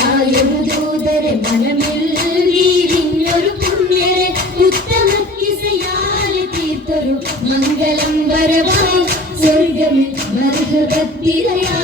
കാവലായൊരു ദൂതരെ മനമിൽ വീരിഞ്ഞൊരു പുണ്യരെ ഉത്തമക്കിസയാലെ തീർത്തൊരു മംഗളം വരവായി സ്വർഗമിൽ മർഹബത്തിരയിൽ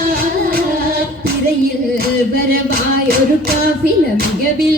വരവായൊരു കാഫില മികവിൽ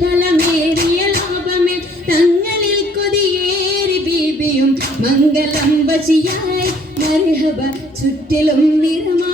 ഫലമേറിയ ലാഭമിൽ തങ്ങളിൽ കൊതിയേറി ബീബിയും മംഗളം വശിയായി മർഹബ ചുറ്റിലും നിറമാതിരയിൽ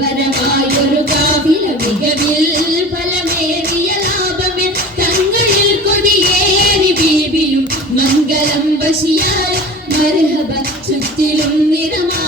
വരവായൊരു കാഫില മികവിൽ ഫലമേറിയ ലാഭമിൽ തങ്ങളിൽ കൊതിയേറി ബീബിയും മംഗളം വശിയായി മർഹബ ചുറ്റിലും നിറമാൽ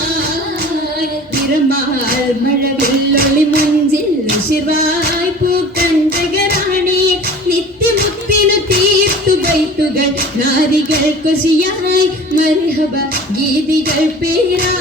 മഴവില്ലൊളി മുഞ്ചിൽ ശിവായ് പൂക്കണ്ടകരാണി നിത്യമുത്തിനു തീർത്തു ബൈത്തുകൾ നാരികൾ കൊശിയായി മർഹബ ഗീതികൾ പേരാ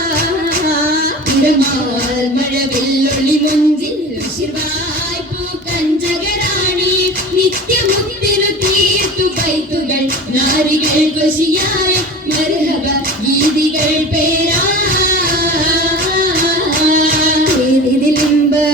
നിറമാൽ മഴവില്ലൊളി മുഞ്ചിൽ ശിവായ് പൂക്കണ്ടകരാണി നിത്യമുത്തിനു തീർത്തു ബൈത്തുകൾ നാരികൾ കൊശിയായി മർഹബ ഗീതികൾ പേരാ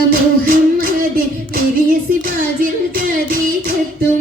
മുഹമ്മദിൻ പെരിയ സിവാജിൽ ഖദീജത്തും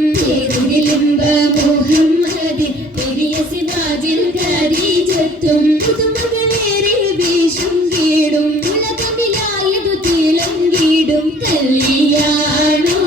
മുഹമ്മദിൻ പെരിയ സിവാജിൽ ഖദീജത്തും പുതുമകളേറെ വീശും കീടും ഉലകമിലായതു തിളങ്ങിടും കല്യാണോ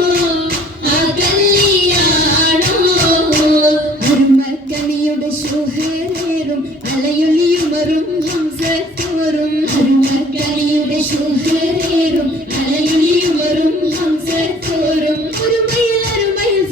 ആ കല്യാണോ അരുമക്കണിയുടെ ശുഹരേറും അലയൊലിയുമറും ഹംസത്തോറും അരുമക്കണിയുടെ ശുഹരേറും അലയൊലിയുമറും ഹംസത്തോറും ഒരുമയിൽ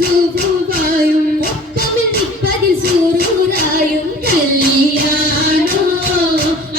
സൂഫുവായും ഒപ്പമിൽ നിപ്പതിൽ സൂറൂറായും കല്യാണോ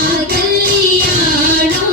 ആ കല്യാണോ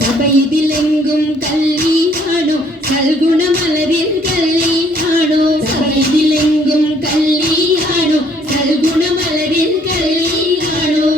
സഭയിതിലെങ്കും കല്യാണോ സൽഗുണമലരിൽ കല്യാണോ സഭയിതിലെങ്കും കല്യാണോ സൽഗുണമലരിൽ കല്യാണോ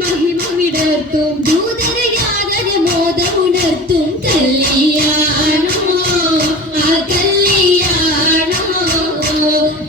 മഹിമവിടർത്തും ദൂതരയാകര മോദമുണർത്തും കല്യാണോ ആ കല്യാണോ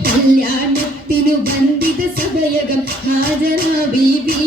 കല്യാണത്തിനു ബന്ധിത സഭയകം ഹാജര ബീബി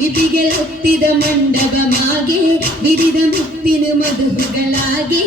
വിധികളൊത്തിത മണ്ഡപമാകെ വിരിത മുത്തിനു മധുകളാകെ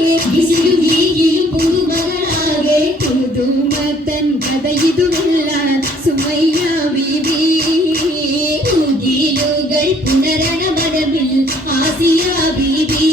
പുതുമകളാകെ പുതുമത്തൻ കഥയിതുമെല്ലാം സുമയ്യ ബീബി ുകൾ പുനരണ മനമിൽ ആസിയ ബീബി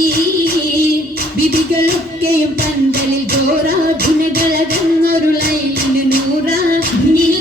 വിധികളൊക്കെയും പന്തലിൽ ഗോറാ ഗുണകളകന്നൊരു ലൈലിന് നൂറാ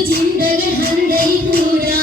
ചിന്തകൾ ഹൃദയ നൂറാ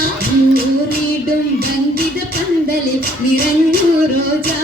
നൂറിടും ബന്ധിത പന്തലിൽ നിറഞ്ഞു റോജാ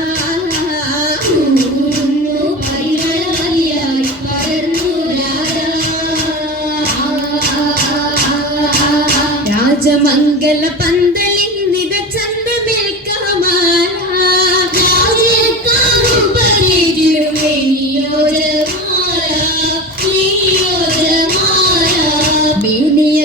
പൈരളായി പടർന്നു രാജമംഗല പന്തലിൽ നിത ചന്തമിൽ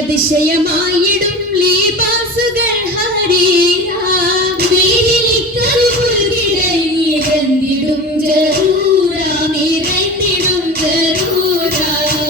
അതിശയമായിടും ലീബാസുകൾ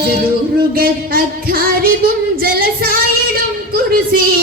ജറൂറുകൾ അഖാരിബും ജലസായിടും കുർസിയ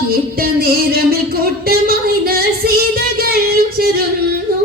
കേട്ട നേരമിൽ കൂട്ടമായി നസീതകൾ ഉച്ചരുന്നു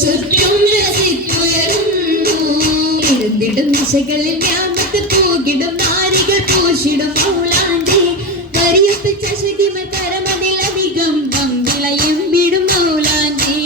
ചുറ്റും രസിത്തുയരുന്നു ഇരുന്നിടും ദിശകളിൽ ഞാമത്ത് പോകിടും നാരികൾ പോഷിടും മൗലാന്റെ കരിയൊപ്പിച്ച ശിതിമ കരമതിലധികം വമ്പിളയും വിടും മൗലാന്റെ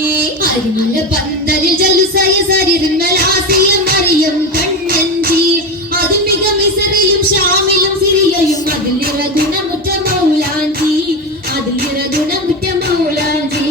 അരിമല പന്തലിൽ ജലുസായ സരിരുന്നലാസിയം അറിയും കണ്ണഞ്ചി ആധുനിക മിസറിലും ഷാമിലും സിറിയയും അതിൽ നിറഗുണമുറ്റ മൗലാഞ്ചി അതിൽ നിറഗുണമുറ്റ മൗലാഞ്ചി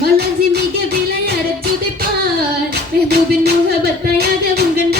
മൗലാഞ്ചി മികവിലയരച്ചുതിപ്പാർ മെഹബൂബിൻ മുഹബത്തയാകവും കണ്ട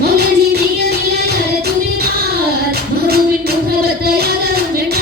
മൗലാഞ്ചി മികവിലയരച്ചുതിപ്പാർ മെഹബൂബിൻ മുഹബത്തയാകവും കണ്ട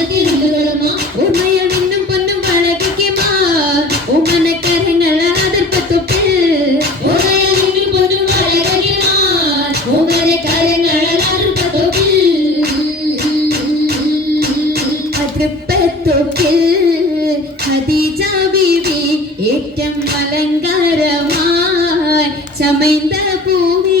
அமைந்த பூவே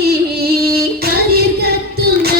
கதிர் கத்துന്ന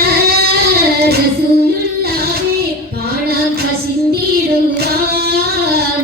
ரசூலுல்லாஹே காணாம் கசிந்திடுவார்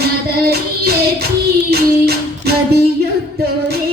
நதறியேத்தி മതിയൊത്തോരേ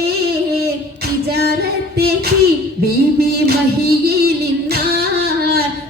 തിജാറത്തേക്ക് ബീബി മഹിയിലിന്നാർ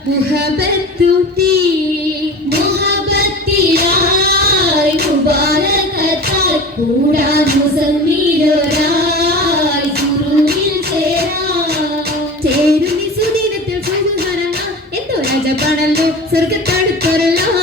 മുഹബത്തുതി മുഹബത്തിലായി മുബാരകത്താൽ കൂടാൻ മുസമ്മിലോരായി സുറൂരിൽ ചേരുന്നി സുദിനത്തിൽ സുഖമരണ എന്തോ രാജപാണല്ലോ സ്വർഗത്തടുത്തൊരല്ലാം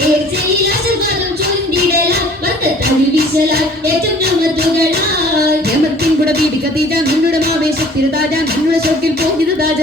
തീർച്ചയായും ചൊല്ലിടലാം വർത്തത്തളി വിശലാൽ ഏറ്റവും ഞമത്തുകളായി യമത്തിൻ കൂടെ ബീബി ഖദീജ നിന്നുടെ ആവേശത്തിൽ താജ നിന്നുടെ ഷൗക്കിൽ പോകിയത് താജ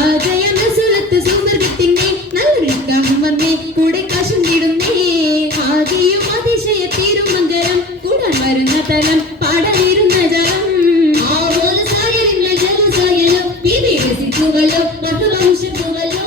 ആജയം നസുറത്ത് സുവർഗത്തിന്റെ നല്ലൊരുക്കാഹം വന്നേ കൂടെ കാശും കിടുന്നേ ആകെയും അതിശയ തീരുമംഗലം കൂടാൻ വരുന്ന തലം പാടാനിരുന്ന ജലം ബീബി രസിക്കുവല്ലോ മറ്റു വംശക്കുവല്ലോ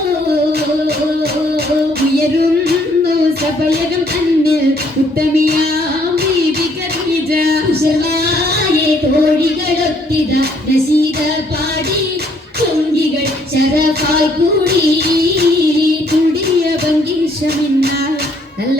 ഉയരുന്നു സഭയകം തന്നിൽ ഉത്തമിയാം ബീബി ഖദീജ ഉഷർവായെ തോഴികളൊത്തിത രസീത പാടി ചൊങ്കികൾ ശരഫായി കൂടി കുടിയ ഭംഗീഷമിന്നാൽ നല്ല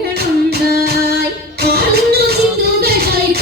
കൂടപ്പിറപ്പുകളുണ്ടായി ആളുന്നു ചിന്തുകളായി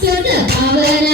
സ്വതഭാവന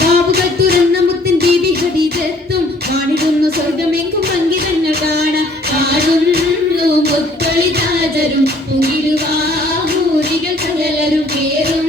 ബാബുകൾ തുറന്ന മുത്തിൻ ബീബി ഖദീജത്തും കാണിടുന്നു സ്വർഗമെങ്കും പങ്കിതങ്ങൾ കാണാം കാണുന്നു മുത്തൊളി താജരും മുകിലുവാഹൂരികൾ സകലരും പേരും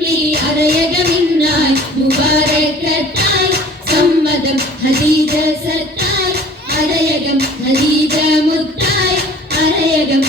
നീ അരയകമിന്നായി മുബാരക്കത്തായി സമ്മതം ഖദീജ സത്തായി അരയകം ഖദീജ മുത്തായി അരയകം